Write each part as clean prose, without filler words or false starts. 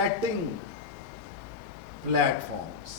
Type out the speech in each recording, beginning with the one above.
chatting platforms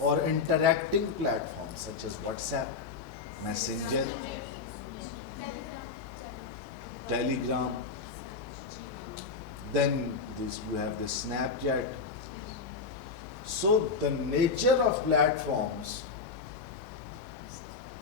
or interacting platforms such as WhatsApp, Messenger, Telegram, then this you have the Snapchat. So the nature of platforms,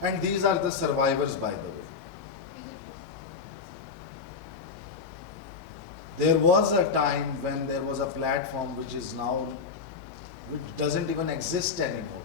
and these are the survivors, by the way. There was a time when there was a platform which is now, which doesn't even exist anymore.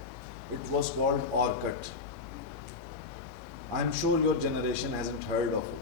It was called Orkut. I'm sure your generation hasn't heard of it.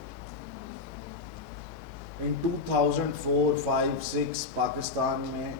In 2004, 5, 6, Pakistan mein,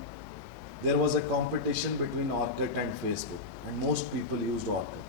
there was a competition between Orkut and Facebook, and most people used Orkut.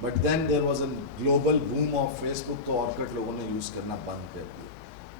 But then there was a global boom of Facebook, तो Orkut लोगों ने use करना बंद कर दिया.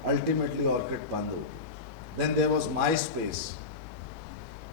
Ultimately Orkut बंद हो गया. Then there was MySpace.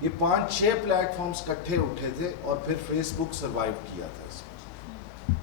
ये 5-6 प्लेटफॉर्म्स इकट्ठे उठे थे और फिर फेसबुक सर्वाइव किया था इसमें.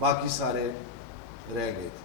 बाकी सारे रह गए थे.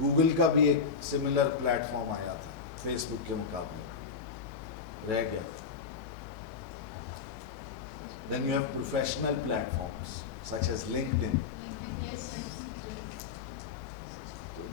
गूगल का भी एक सिमिलर प्लेटफॉर्म आया था फेसबुक के मुकाबले, रह गया. Then you have professional platforms such as LinkedIn.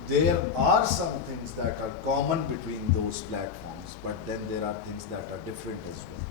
There are some things that are common between those platforms, but then there are things that are different as well.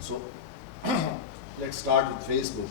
So let's start with Facebook.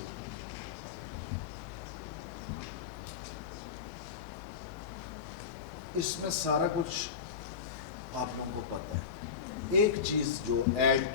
इसमें सारा कुछ आप लोगों को पता है. एक चीज जो ऐड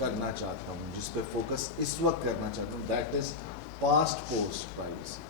करना चाहता हूँ, जिस पे फोकस इस वक्त करना चाहता हूँ, that is past post privacy.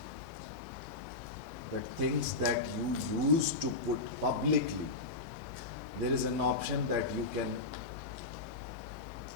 The things that you used to put publicly, there is an option that you can,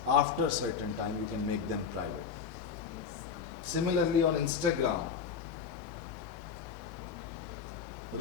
after a certain time, you can make them private. Similarly on Instagram,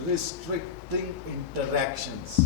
restricting interactions.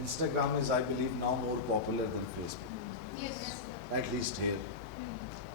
Instagram is, I believe, now more popular than Facebook. Yes. At least here,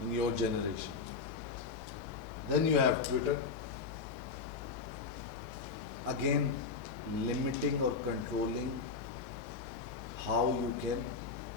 in your generation. Then you have Twitter. Again, limiting or controlling how you can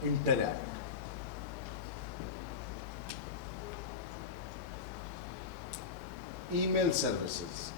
interact. Email services,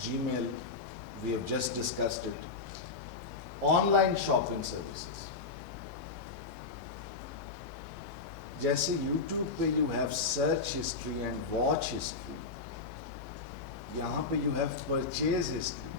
Gmail, we have just discussed it. Online shopping services. जैसे YouTube पे you have search history and watch history, यहाँ पे you have purchase history,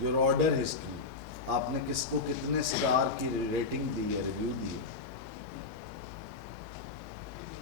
your order history, आपने किसको कितने स्टार की रेटिंग दी है, रिव्यू दी है.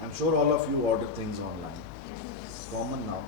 I'm sure all of you order things online. It's common now.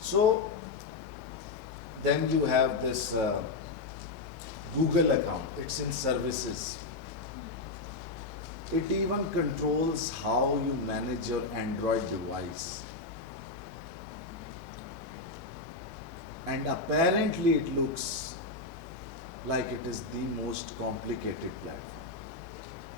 So then you have this Google account. It's in services. It even controls how you manage your Android device. And apparently it looks like it is the most complicated platform.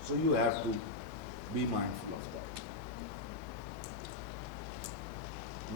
So you have to be mindful of that.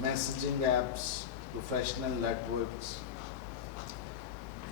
Messaging apps, professional networks.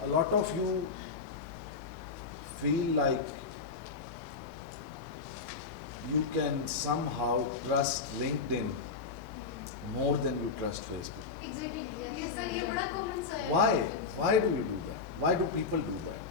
A lot of you feel like you can somehow trust LinkedIn more than you trust Facebook. Exactly. Yes, sir. ये बड़ा common सा है. Why? Why do you do that? Why do people do that?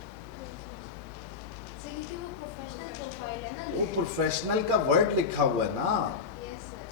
Sir ये वो professional profile है ना. वो प्रोफेशनल का वर्ड लिखा हुआ है ना. Yes, sir.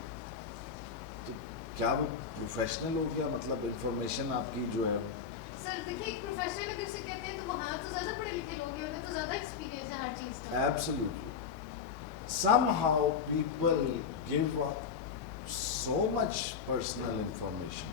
तो क्या वो प्रोफेशनल हो गया? मतलब इंफॉर्मेशन आपकी जो है. सर देखिए एक प्रोफेशनल अगर से कहते हैं तो वहाँ तो ज़्यादा पढ़े लिखे लोग हैं, उन्हें तो ज़्यादा एक्सपीरियंस है हर चीज़ का. Absolutely. Somehow people give up so much personal information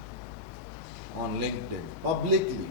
on LinkedIn publicly,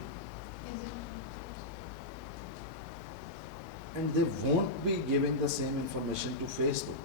and they won't be giving the same information to Facebook.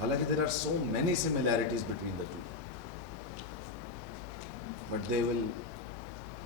Halaki there are so many similarities between the two, but they will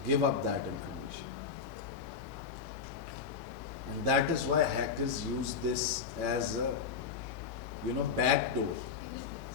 give up that information. And that is why hackers use this as a, backdoor.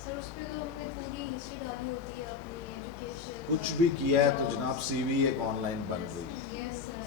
Sir उस पे तो हमने पूरी हिस्ट्री डाली होती है अपनी एजुकेशन कुछ भी किया है तो जनाब सीवी एक ऑनलाइन बन गई। Yes sir.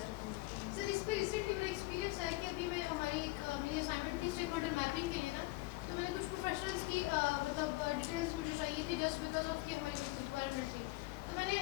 सर इस पे रिसेंटली मेरा एक्सपीरियंस है कि अभी मैं हमारी मेरी असाइनमेंट थी स्टेक होल्डर मैपिंग के लिए ना, तो मैंने कुछ प्रोफेशनल्स की मतलब डिटेल्स मुझे चाहिए थी जस्ट बिकॉज ऑफ कि हमारी रिक्वायरमेंट थी। तो मैंने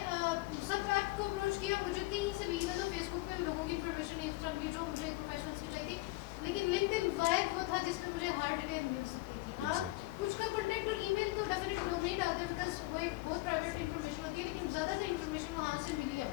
सब ऐप को अप्रोच किया, मुझे कहीं से भी इवन तो फेसबुक पे लोगों की इन्फॉर्मेशन इंस्टाग्राम की जो मुझे प्रोफेशनल्स की चाहिए थी, लेकिन लिंक्डइन वाइब वो था जिसमें मुझे हर डिटेल मिल सकती थी। हाँ कुछ का कॉन्टैक्ट और ईमेल तो डेफिनेटली लोग नहीं डालते बिकॉज वो एक बहुत प्राइवेट इन्फॉर्मेशन होती है, लेकिन ज़्यादातर इन्फॉर्मेशन वहाँ से मिली है।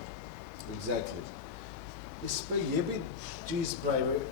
एग्जैक्टली इस पे ये भी चीज़ प्राइवेट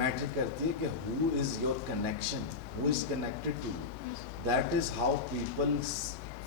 मैटर करती है कि who is your connection, who is connected to you, that is how people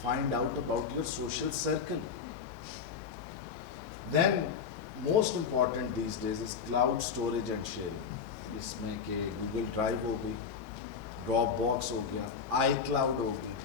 find out about your social circle. Then most important these days is cloud storage and sharing, इसमें कि Google drive हो गई, drop box हो गया, आई क्लाउड हो गई।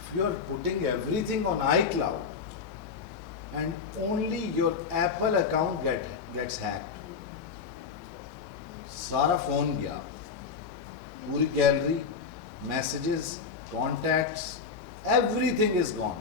If you are putting everything on iCloud and only your Apple account gets hacked, सारा फोन गया, पूरी gallery, messages, contacts, everything is gone,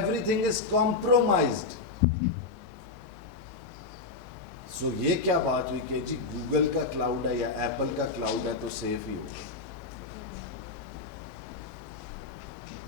everything is compromised. So ये क्या बात हुई कि जी गूगल का क्लाउड है या एप्पल का क्लाउड है तो सेफ ही हो।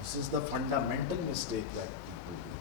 This is the fundamental mistake that people do.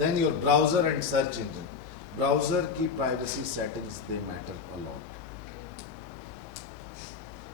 Then your browser and search engine. Browser की privacy settings they matter a lot.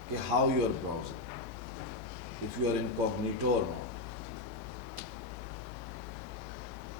कि how you are browsing, if you are incognito or not.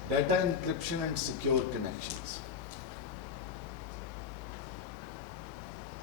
Data encryption and secure connections.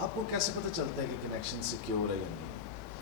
आपको कैसे पता चलता है कि connection secure है या नहीं?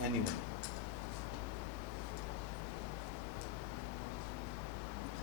Anyone.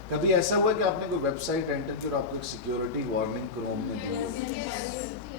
कभी ऐसा हुआ कि आपने कोई वेबसाइट एंटर की और आपको एक सिक्योरिटी वार्निंग क्रोम में दी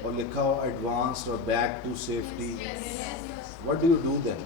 और लिखा हो एडवांस्ड और back to safety, what do you do then?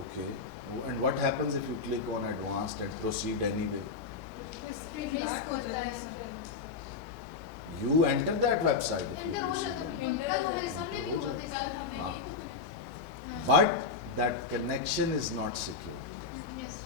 Okay, and what happens if you click on advanced and proceed anyway? You enter that website. But that connection is not secure. Yes.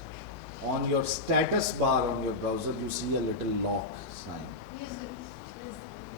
On your status bar on your browser, you see a little lock sign. Yes,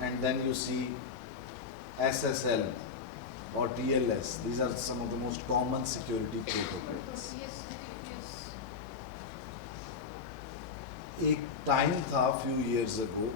And then you see SSL or TLS. These are some of the most common security protocols. yes, yes. एक time था few years ago,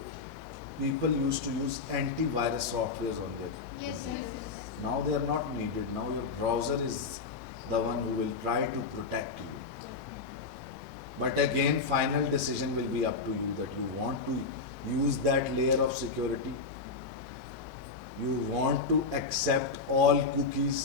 people used to use antivirus softwares on their. Yes, yes. Now they are not needed. Now your browser is the one who will try to protect you. But again, final decision will be up to you that you want to use that layer of security. You want to accept all cookies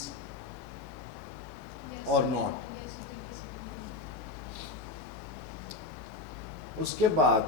Yes. or not. Yes, it is. उसके बाद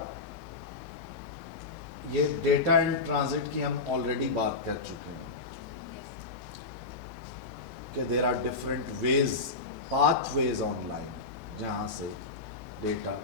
ये data and transit की हम ऑलरेडी बात कर चुके हैं कि there are different ways, pathways online जहाँ से डेटा।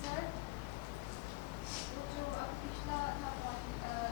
सर वो जो अब पिछला था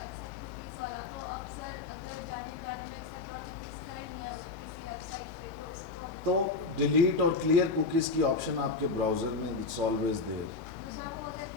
एक्सेप्ट कुकीज़ वाला, तो अब सर अगर जाने में एक्सेप्ट और कुकीज़ करनी है किसी वेबसाइट पे तो उसको तो डिलीट और क्लियर कुकीज़ की ऑप्शन आपके ब्राउज़र में इट्स ऑलवेज देयर। दूसरा वो अगर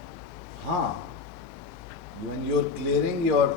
हाँ, when you are clearing your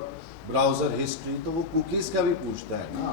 browser history तो वो कुकीज़ का भी पूछता है ना,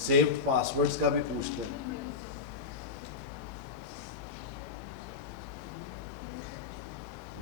सेव्ड पासवर्ड्स का भी पूछता है।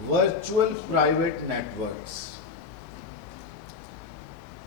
वर्चुअल प्राइवेट नेटवर्क्स,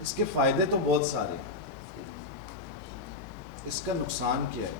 इसके फायदे तो बहुत सारे हैं, इसका नुकसान क्या है?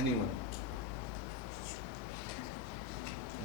एनीवन?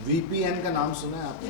VPN का नाम सुना है आपने?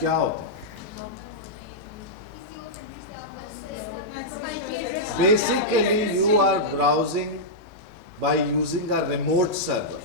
क्या होता है? किसी और कंट्री से आप Basically, you are browsing by using a remote server.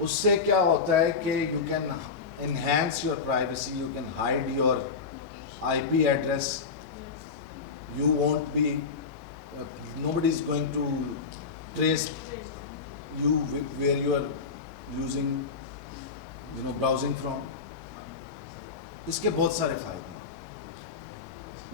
उससे क्या होता है कि you can enhance your privacy, you can hide your IP address, you won't be, nobody is going to trace you where you are using, browsing from. इसके बहुत सारे फायदे हैं,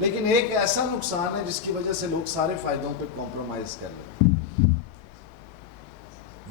लेकिन एक ऐसा नुकसान है जिसकी वजह से लोग सारे फायदों पे कॉम्प्रोमाइज कर लेते हैं।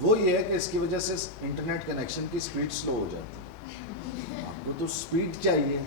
वो ये है कि इसकी वजह से इंटरनेट कनेक्शन की स्पीड स्लो हो जाती है। आपको तो स्पीड चाहिए,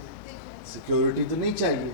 सिक्योरिटी तो नहीं चाहिए।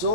सो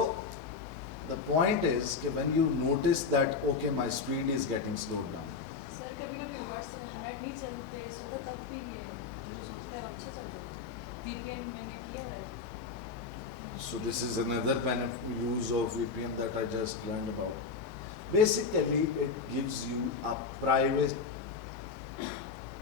द पॉइंट इज कि when you notice that okay my speed is getting slowed down. Sir कभी-कभी वर्ड्स नेट नहीं चलते, सो तब भी ये जो सोचते हैं अच्छे चल रहे हैं। वीपीएन मैंने किया है। So this is another use of VPN that I just learned about. Basically, it gives you a private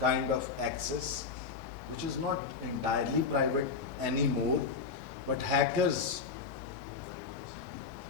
kind of access, which is not entirely private anymore, but hackers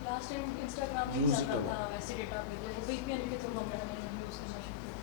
last time Instagram में Use चल it रहा a lot. था वैसे डेटा पे, तो वीपीएन के थ्रू हमने यूज करना शुरू कर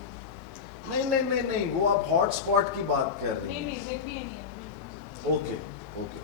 नहीं नहीं नहीं नहीं, वो आप हॉटस्पॉट की बात कर दिया। रही नहीं हैं। वीपीएन ही है। Okay okay.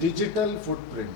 Digital footprint,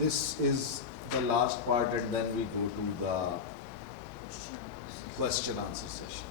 this is the last part and then we go to the question answer session.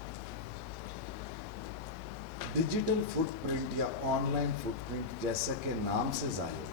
Digital footprint या ऑनलाइन फुटप्रिंट जैसा कि नाम से जाहिर,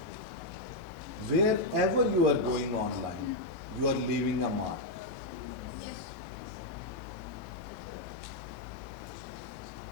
wherever you are going online, you are leaving a mark.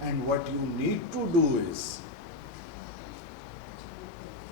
And what you need to do is,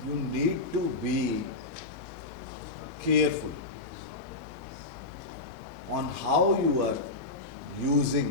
you need to be careful on how you are using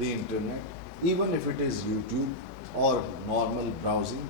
the internet, even if it is YouTube or normal browsing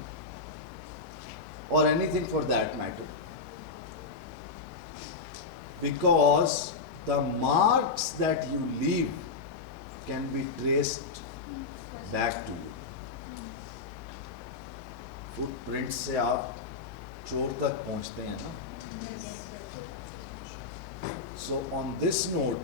or anything for that matter, because the marks that you leave can be traced back to you. Footprint से आप चोर तक पहुंचते हैं ना। So on this note,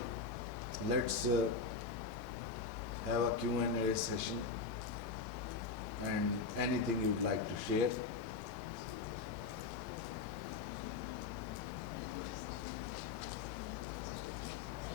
let's have a Q&A session and anything you'd like to share.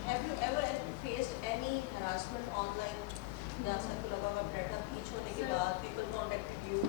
Have you ever faced any harassment online? जहाँ से आपको लगा आप डाटा लीच होने के बाद people contacted you?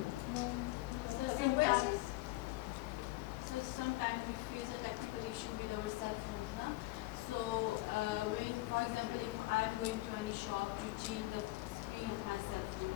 Have you faced? So sometimes we face a technical issue with our cell phones, na? So when, for example, if I am going to any shop to change the screen of my cell phone,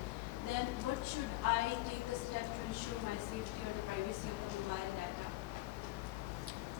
then what should I take a step to ensure my safety or the privacy of the mobile data?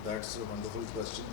That's a wonderful question.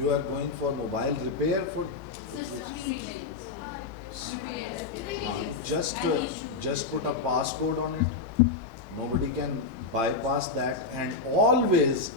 You are going for mobile repair for So screen change. just Any issue. just put a passcode on it. Nobody can bypass that, and always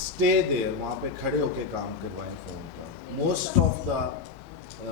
stay there. वहाँ पे खड़े होके काम करवाएं फोन का. Most of the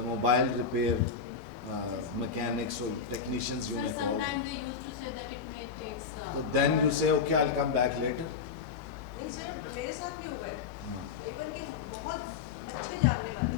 mobile repair mechanics or technicians you So may call them. sometimes they used to say that it may take. So then you say okay, I'll come back later. नहीं सर, मेरे साथ भी हुआ है। इवन के बहुत अच्छे जानने वाले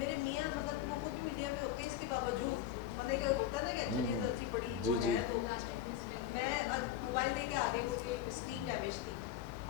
मेरे मियाँ, मतलब वो खुद भी मीडिया में होते हैं, इसके बावजूद मतलब क्या होता है ना कि अच्छा ये तो अच्छी बड़ी जी, वो जी। है, तो मैं मोबाइल लेके आ गई, क्योंकि स्क्रीन डैमेज थी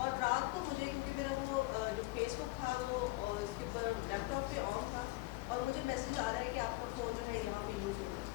और रात को मुझे, क्योंकि मेरा वो जो फेसबुक था वो और इसके ऊपर लैपटॉप पे ऑन था और मुझे मैसेज आ रहा है कि आपका फ़ोन जो है यहाँ पे यूज़ हो रहा है।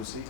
You see,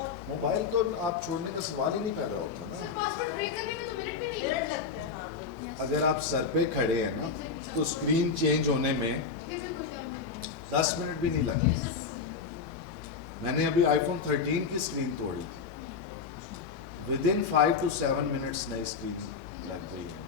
और मोबाइल तो आप छोड़ने का सवाल ही नहीं पैदा होता सर ना। पासवर्ड ब्रेक करने में तो मिनट भी नहीं मिनट लगते हैं। हाँ, अगर आप सर पे खड़े हैं ना, तो स्क्रीन चेंज होने में फिर भी कोई टाइम नहीं 10 मिनट भी नहीं लगे। मैंने अभी आईफोन 13 की स्क्रीन तोड़ी, विदिन 5 to 7 मिनट्स नई स्क्रीन लग गई है।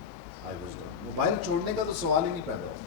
I was done. मोबाइल छोड़ने का तो सवाल ही नहीं पैदा होता।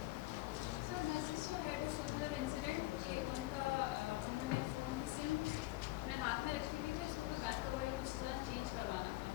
So my sister had a similar incident कि उन्होंने फ़ोन सिम अपने हाथ में रखी थी, तो उसको बैक कवर कुछ तरह चेंज करवाना था,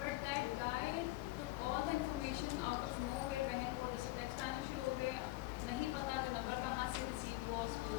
but that guy took all the information out of nowhere। बहन को जैसे टेक्स्ट आना शुरू हो गए, नहीं पता कि नंबर कहाँ से रिसीव हुआ उसको।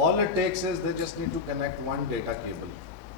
All it takes is they just need to connect one data cable.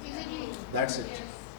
Exactly That's it.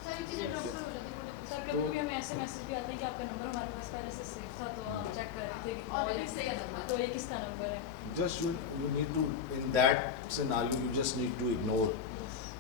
सारी चीजें ड्रॉप हो जाती हैं। सर कभी-कभी हमें ऐसे मैसेज भी आते हैं कि आपका नंबर हमारे पास पहले से सेव था, तो हम चेक कर रहे थे कि और कॉल किसका नंबर? तो ये किसका नंबर है। Just you need to, in that scenario, you just need to ignore.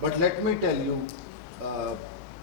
But let me tell you,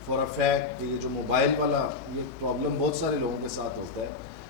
for a fact ये जो मोबाइल वाला ये प्रॉब्लम बहुत सारे लोगों के साथ होता है.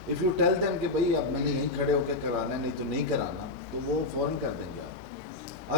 इफ़ यू टेल देम कि भाई अब मैंने यहीं खड़े होकर कराना है, नहीं तो नहीं कराना, तो वो फ़ौरन कर देंगे आप.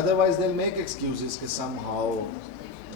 अदरवाइज दे मेक एक्सक्यूजेस कि somehow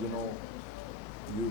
you know you.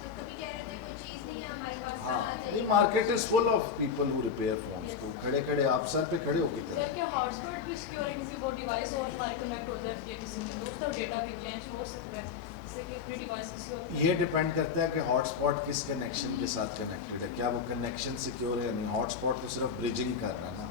Sir कभी कह रहे थे कोई चीज़ नहीं है हमारे पास हाँ, आना ये चाहिए. Market is full of people who repair phones. तो खड़े खड़े आप सर पे खड़े होके सर करें. क्या हॉटस्पॉट भी सिक्योर है क्योंकि वो डिवाइस और हमारे कनेक्ट हो जाती है किसी में तो उसका डेटा भी क्लैश हो सकता है जैसे कि अपनी डिवाइस किसी और ये डिपेंड करता है कि हॉटस्पॉट किस कनेक्शन के साथ कनेक्टेड है. क्या वो कनेक्शन सिक्योर है या नहीं. हॉटस्पॉट तो सिर्फ ब्रिजिंग कर रहा है ना.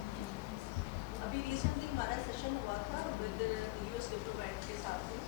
अभी रिसेंटली हमारा सेशन हुआ था विद यूएस डिप्लोमेट के साथ में,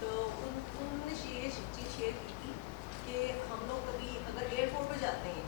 तो उन्होंने ये चीज़ शेयर की थी कि हम लोग कभी अगर एयरपोर्ट पे जाते हैं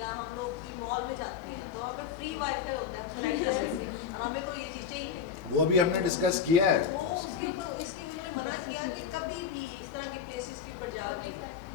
या हम लोग कोई मॉल में जाते हैं तो वहाँ पे फ्री वाईफाई होता है कनेक्ट करने से, और हमें तो ये चीज़ चाहिए. वो भी हमने डिस्कस किया है. वो उसके ऊपर इसकी उन्होंने मना किया कि कभी भी इस तरह के प्लेसेस के ऊपर जाओगे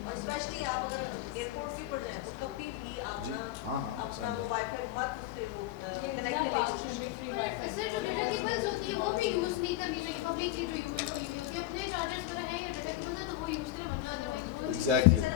और स्पेशली आप अगर एयरपोर्ट के ऊपर जाए तो कभी भी अपना हाँ, अपना वो वाईफाई मत उससे वो कनेक्ट एग्जाम पास में करें. भी फ्री पर वाईफाई सर जो डेटा केबल्स होती है वो भी यूज़ नहीं करनी चाहिए. पब्लिक चीज़ जो यूज़ होती है अपने चार्जर्स वगैरह है या डेटा केबल्स है तो वो यूज़ करें, वरना अदरवाइज वो Exactly. सर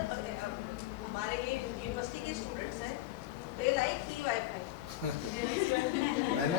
हमारे ये यूनिवर्सिटी के स्टूडेंट्स हैं, दे लाइक फ्री वाईफाई. मैंने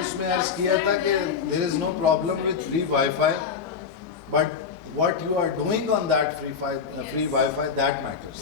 उसमें अर्ज किया था कि there is no problem with free wifi, but what you are doing on that free wifi that matters.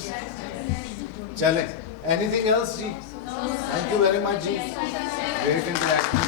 चलें, एनीथिंग एल्स जी? थैंक यू वेरी मच जी. Great interaction.